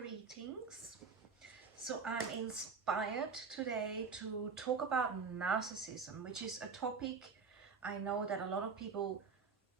Greetings. So I'm inspired today to talk about narcissism, which is a topic I know that a lot of people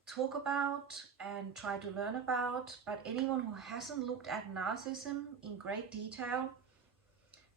talk about and try to learn about, but anyone who hasn't looked at narcissism in great detail,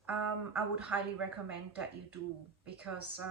I would highly recommend that you do, because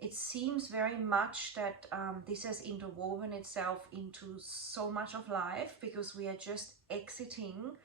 it seems very much that this has interwoven itself into so much of life, because we are just exiting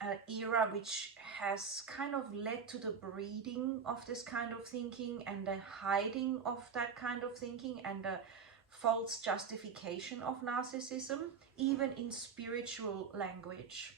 an era which has kind of led to the breeding of this kind of thinking and the hiding of that kind of thinking and the false justification of narcissism, even in spiritual language.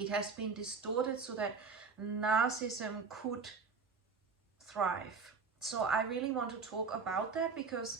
It has been distorted so that narcissism could thrive. So I really want to talk about that, because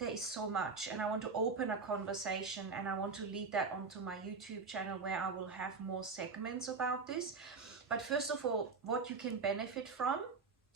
there is so much, and I want to open a conversation, and I want to lead that onto my YouTube channel, where I will have more segments about this. But first of all, what you can benefit from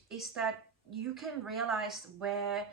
is that you can realize where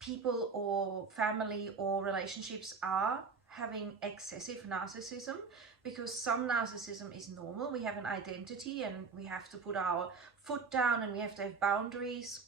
people or family or relationships are having excessive narcissism, because some narcissism is normal. We have an identity and we have to put our foot down and we have to have boundaries.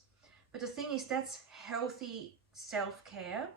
But the thing is, that's healthy self-care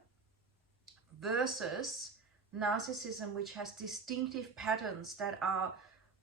versus narcissism, which has distinctive patterns that are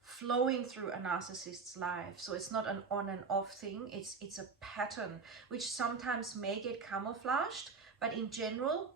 flowing through a narcissist's life. So it's not an on and off thing, it's a pattern which sometimes may get camouflaged, but in general,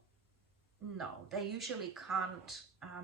no, they usually can't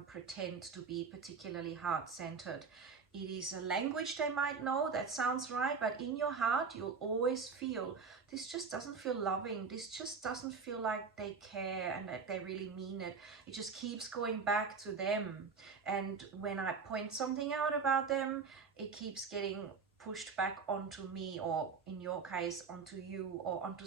pretend to be particularly heart-centered. It is a language they might know that sounds right, but in your heart you'll always feel this just doesn't feel loving, this just doesn't feel like they care and that they really mean it. It just keeps going back to them, and when I point something out about them, it keeps getting pushed back onto me, or in your case onto you, or onto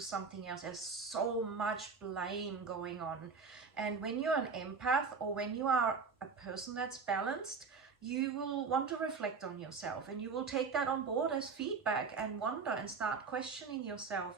something else. There's so much blame going on. And when you're an empath, or when you are a person that's balanced, you will want to reflect on yourself, and you will take that on board as feedback and wonder and start questioning yourself.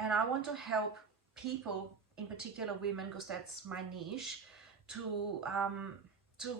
And I want to help people, in particular women, because that's my niche, to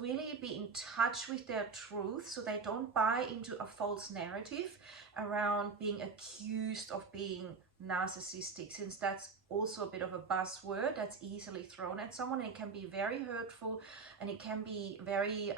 really be in touch with their truth, so they don't buy into a false narrative around being accused of being narcissistic, since that's also a bit of a buzzword that's easily thrown at someone, and it can be very hurtful, and it can be very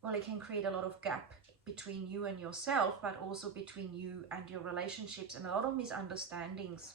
well, it can create a lot of gap between you and yourself, but also between you and your relationships, and a lot of misunderstandings.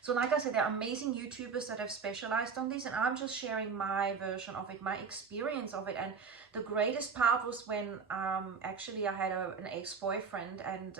So like I said, there are amazing YouTubers that have specialized on this, and I'm just sharing my version of it, my experience of it. And the greatest part was when actually I had an ex-boyfriend, and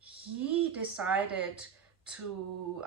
he decided to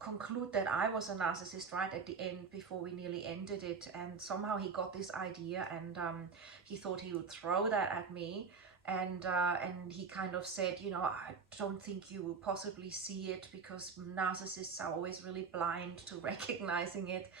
conclude that I was a narcissist right at the end, before we nearly ended it. And somehow he got this idea, and he thought he would throw that at me. And he kind of said, you know, I don't think you will possibly see it, because narcissists are always really blind to recognizing it.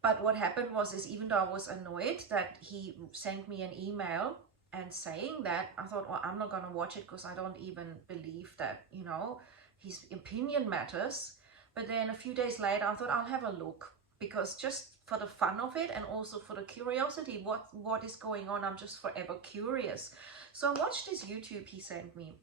But what happened was, is even though I was annoyed that he sent me an email and saying that, I thought, well, I'm not going to watch it, because I don't even believe that, you know, his opinion matters. But then a few days later, I thought I'll have a look, because just for the fun of it, and also for the curiosity, what is going on, I'm just forever curious. So I watched this YouTube he sent me,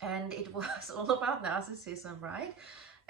and it was all about narcissism, right?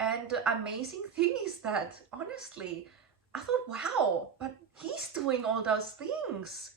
And the amazing thing is that, honestly, I thought, wow, but he's doing all those things.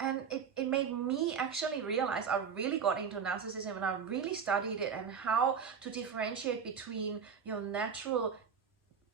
And it made me actually realize I really got into narcissism, and I really studied it, and how to differentiate between your natural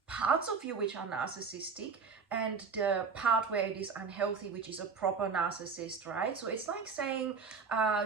parts of you which are narcissistic, and the part where it is unhealthy, which is a proper narcissist, right? So it's like saying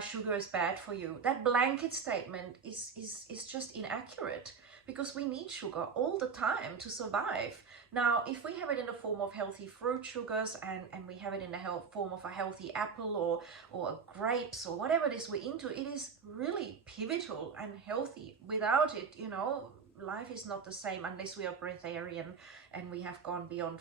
sugar is bad for you. That blanket statement is just inaccurate, because we need sugar all the time to survive. Now, if we have it in the form of healthy fruit sugars, and we have it in the form of a healthy apple or grapes or whatever it is we're into, it is really pivotal and healthy. Without it, you know, life is not the same unless we are breatharian and we have gone beyond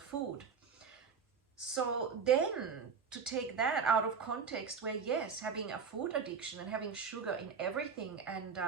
food. So then to take that out of context, where yes, having a food addiction and having sugar in everything, and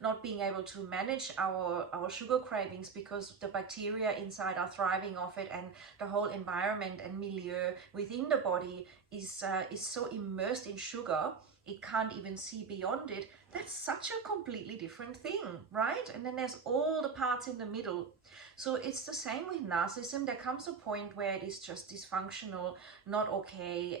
not being able to manage our sugar cravings because the bacteria inside are thriving off it, and the whole environment and milieu within the body is so immersed in sugar it can't even see beyond it. That's such a completely different thing, right? And then there's all the parts in the middle. So it's the same with narcissism. There comes a point where it is just dysfunctional, not okay.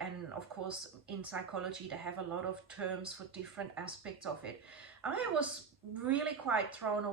And of course, in psychology, they have a lot of terms for different aspects of it. I was really quite blown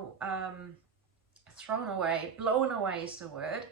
away is the word,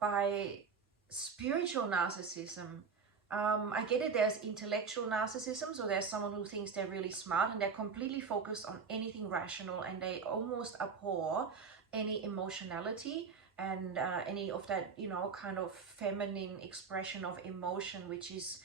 by spiritual narcissism. I get it, there's intellectual narcissism, so there's someone who thinks they're really smart and they're completely focused on anything rational, and they almost abhor any emotionality and any of that, you know, kind of feminine expression of emotion, which is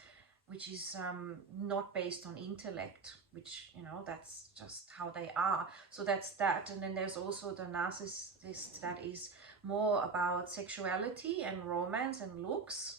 not based on intellect, which, you know, that's just how they are. So that's that. And then there's also the narcissist that is more about sexuality and romance and looks.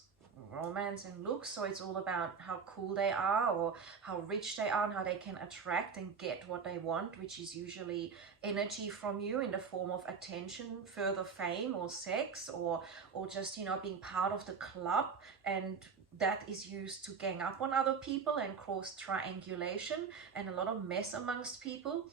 So it's all about how cool they are, or how rich they are, and how they can attract and get what they want, which is usually energy from you in the form of attention, further fame, or sex, or just, you know, being part of the club. And that is used to gang up on other people and cause triangulation and a lot of mess amongst people.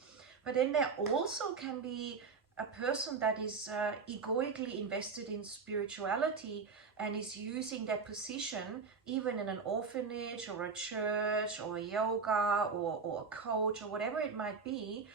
But then there also can be a person that is egoically invested in spirituality and is using that position, even in an orphanage or a church or a yoga or a coach or whatever it might be.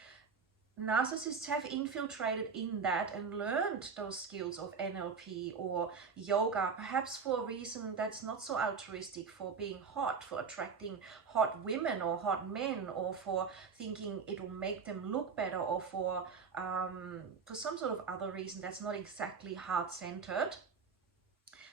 Narcissists have infiltrated in that and learned those skills of NLP or yoga, perhaps for a reason that's not so altruistic, for being hot, for attracting hot women or hot men, or for thinking it will make them look better, or for some sort of other reason that's not exactly heart-centered.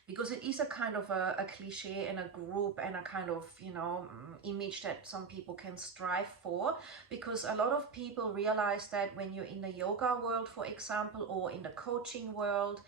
Because it is a kind of a cliche and a group and a kind of, you know, image that some people can strive for. Because a lot of people realize that when you're in the yoga world, for example, or in the coaching world,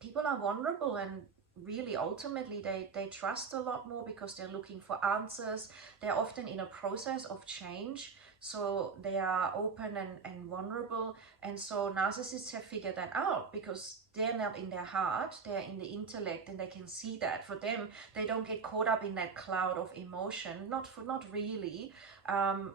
people are vulnerable, and really ultimately they trust a lot more because they're looking for answers. They're often in a process of change, so they are open and vulnerable. And so narcissists have figured that out, because they're not in their heart, they're in the intellect, and they can see that. For them, they don't get caught up in that cloud of emotion, not really.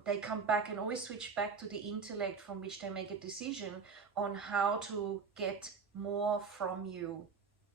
They come back and always switch back to the intellect, from which they make a decision on how to get more from you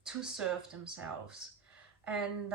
to serve themselves. And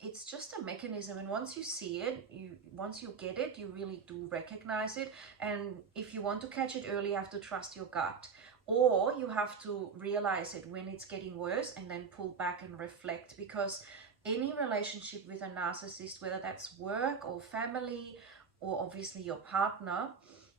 it's just a mechanism, and once you see it, once you get it, you really do recognize it. And if you want to catch it early, you have to trust your gut, or you have to realize it when it's getting worse and then pull back and reflect. Because any relationship with a narcissist, whether that's work or family, or obviously your partner,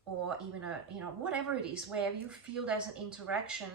or even a, you know, whatever it is, where you feel there's an interaction,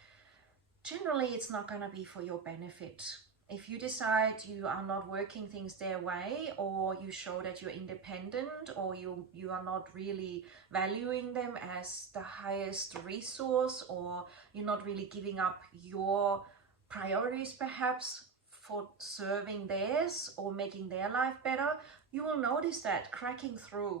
generally it's not going to be for your benefit. If you decide you are not working things their way, or you show that you're independent, or you are not really valuing them as the highest resource, or you're not really giving up your priorities perhaps for serving theirs or making their life better, you will notice that cracking through.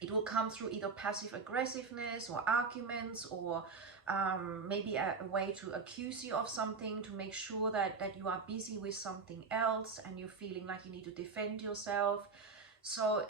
It will come through either passive aggressiveness or arguments, or maybe a way to accuse you of something, to make sure that you are busy with something else and you're feeling like you need to defend yourself. So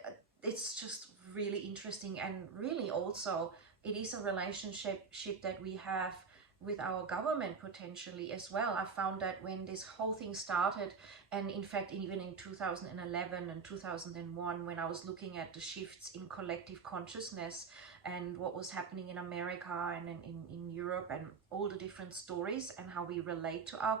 it's just really interesting. And really also, it is a relationship that we have with our government potentially as well. I found that when this whole thing started, and in fact even in 2011 and 2001, when I was looking at the shifts in collective consciousness and what was happening in America and in Europe, and all the different stories and how we relate to our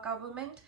government,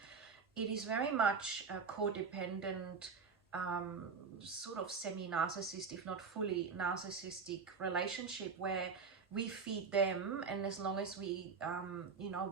it is very much a codependent, sort of semi-narcissist, if not fully narcissistic relationship, where we feed them, and as long as we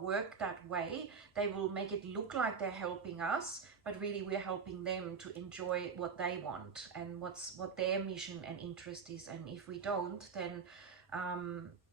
work that way, they will make it look like they're helping us, but really we're helping them to enjoy what they want and what their mission and interest is. And if we don't, then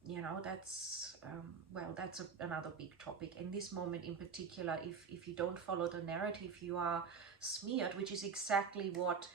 you know, that's well, that's another big topic. In this moment in particular, if you don't follow the narrative, you are smeared, which is exactly what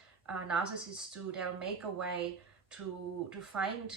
narcissists do. They'll make a way to find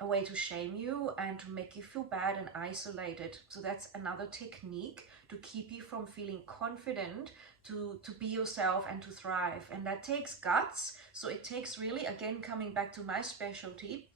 a way to shame you and to make you feel bad and isolated. So that's another technique to keep you from feeling confident to be yourself and to thrive. And that takes guts. So it takes really, again, coming back to my specialty,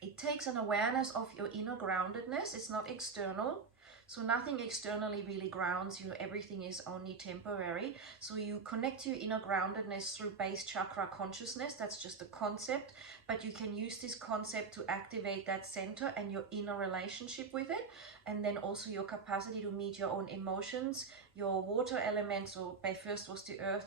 it takes an awareness of your inner groundedness. It's not external. So nothing externally really grounds you. Everything is only temporary. So you connect your inner groundedness through base chakra consciousness. That's just a concept. But you can use this concept to activate that center and your inner relationship with it. And then also your capacity to meet your own emotions, your water elements. So by first was the earth,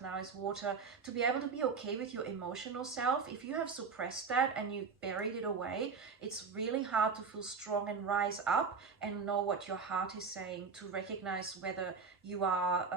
now is water. To be able to be okay with your emotional self. If you have suppressed that and you buried it away, it's really hard to feel strong and rise up and know what your heart is saying, to recognize whether you are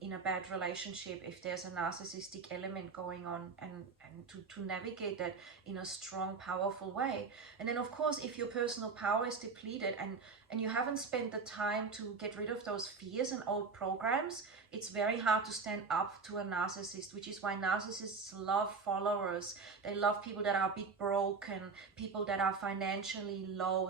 in a bad relationship, if there's a narcissistic element going on, and to navigate that in a strong, powerful way. And then of course, if your personal power is depleted and you haven't spent the time to get rid of those fears and old programs, it's very hard to stand up to a narcissist, which is why narcissists love followers. They love people that are a bit broken, people that are financially low,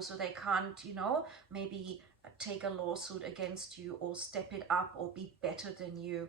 so they can't, you know, maybe take a lawsuit against you or step it up or be better than you.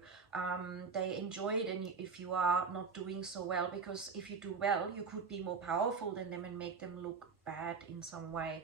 They enjoy it, and if you are not doing so well, because if you do well, you could be more powerful than them and make them look bad in some way.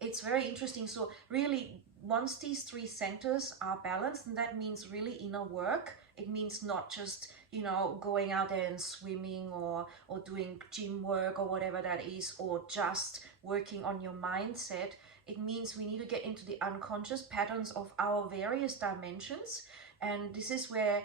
It's very interesting. So really, once these three centers are balanced, and that means really inner work, it means not just, you know, going out there and swimming or doing gym work or whatever that is, or just working on your mindset. It means we need to get into the unconscious patterns of our various dimensions. And this is where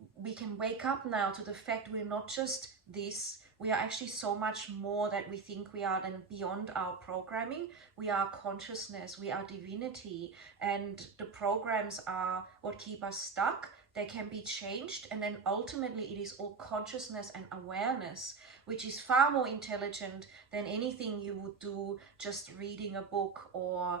we can wake up now to the fact we're not just this. We are actually so much more that we think we are, than beyond our programming. We are consciousness, we are divinity, and the programs are what keep us stuck. They can be changed, and then ultimately it is all consciousness and awareness, which is far more intelligent than anything you would do just reading a book or,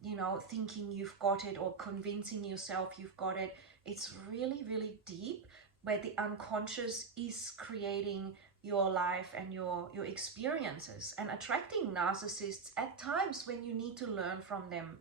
you know, thinking you've got it or convincing yourself you've got it. It's really, really deep, where the unconscious is creating your life and your experiences, and attracting narcissists at times when you need to learn from them.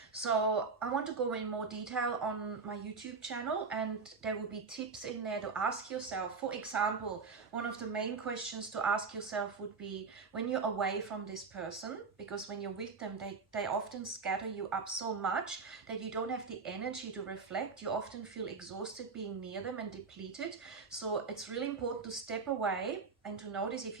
So I want to go in more detail on my YouTube channel, and there will be tips in there to ask yourself. For example, one of the main questions to ask yourself would be when you're away from this person, because when you're with them, they often scatter you up so much that you don't have the energy to reflect. You often feel exhausted being near them and depleted. So it's really important to step away and to notice, if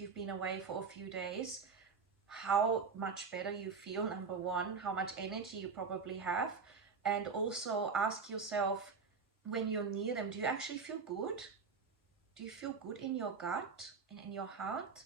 you've been away for a few days, how much better you feel, number one, how much energy you probably have. And also ask yourself, when you're near them, do you actually feel good? Do you feel good in your gut and in your heart?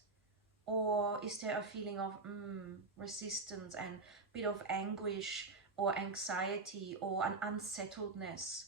Or is there a feeling of resistance and a bit of anguish or anxiety or an unsettledness?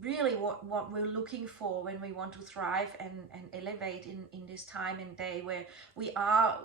Really what we're looking for when we want to thrive and elevate in this time and day, where we are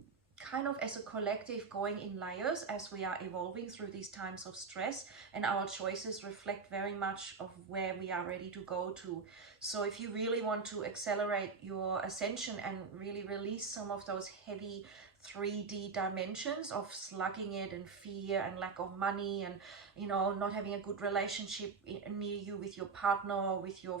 kind of as a collective going in layers as we are evolving through these times of stress, and our choices reflect very much of where we are ready to go to. So if you really want to accelerate your ascension and really release some of those heavy 3D dimensions of slugging it and fear and lack of money and, you know, not having a good relationship near you with your partner or with your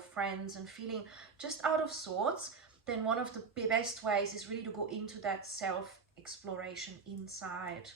friends and feeling just out of sorts, then one of the best ways is really to go into that self exploration inside,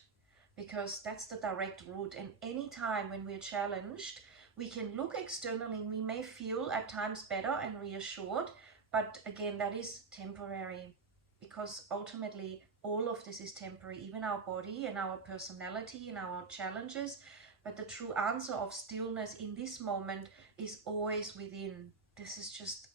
because that's the direct route. And anytime when we're challenged, we can look externally and we may feel at times better and reassured, but again, that is temporary, because ultimately all of this is temporary, even our body and our personality and our challenges. But the true answer of stillness in this moment is always within. This is just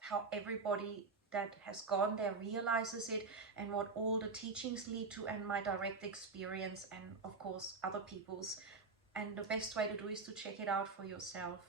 how everybody that has gone there realizes it, and what all the teachings lead to, and my direct experience, and of course other people's. And the best way to do is to check it out for yourself.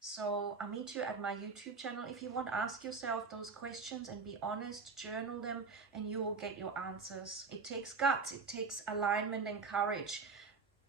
So I'll meet you at my YouTube channel. If you want to ask yourself those questions and be honest, journal them, and you will get your answers. It takes guts, it takes alignment and courage,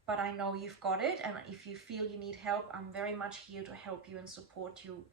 but I know you've got it. And if you feel you need help, I'm very much here to help you and support you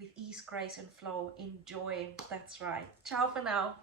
with ease, grace, and flow. Enjoy. That's right. Ciao for now.